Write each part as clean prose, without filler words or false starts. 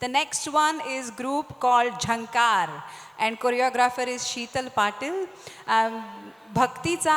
The next one is group called Jhankar and choreographer is Sheetal Patil. भक्तीचा,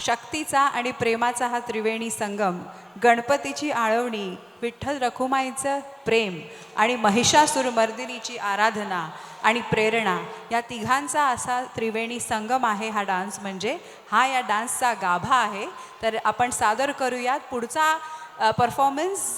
शक्तीचा आणि प्रेमाचा हा त्रिवेणी संगम, गणपतीची आळवणी, विठ्ठल रखुमाईचं प्रेम आणि महिषासुरमर्दिनीची आराधना आणि प्रेरणा या तिघांचा असा त्रिवेणी संगम आहे हा डान्स. म्हणजे हा या डान्सचा गाभा आहे. तर आपण सादर करूयात पुढचा परफॉर्मन्स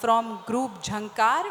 फ्रॉम ग्रुप झंकार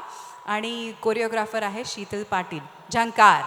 आणि कोरिओग्राफर आहे शीतल पाटील. झंकार.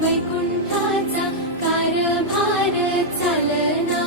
वैकुंठाचा कारभार चालना,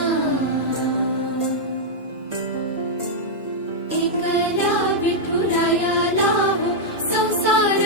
एकल्या विठुरायाला हो संसार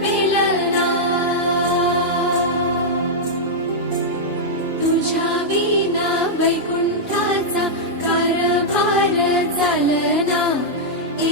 पेलना. तुझ्या विना वैकुंठाचा कारभार चालना,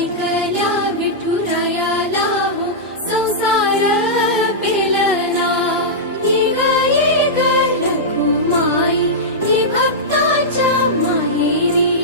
एकल्या विठुरायाला हो संसार पेलना. ये ग रखुमाई ही भक्ताच्या माहेरी,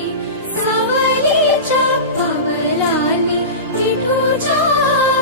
सावलीच्या पावलांनी विठूच्या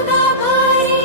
गाभारी.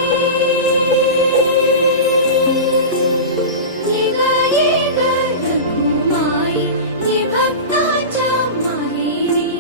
ये ग रखुमाई ही भक्ताच्या माहेरी,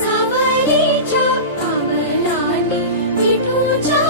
सावलीच्या पावलांनी विठूच्या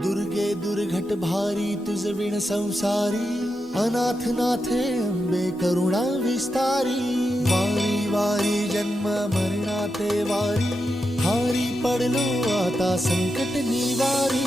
दुर्गे दुर्घट भारी तुझ विण संसारी, अनाथ नाथे अंबे करुणा विस्तारी. वारी वारी जन्म मरणाते वारी, हारी पडलो आता संकट निवारी.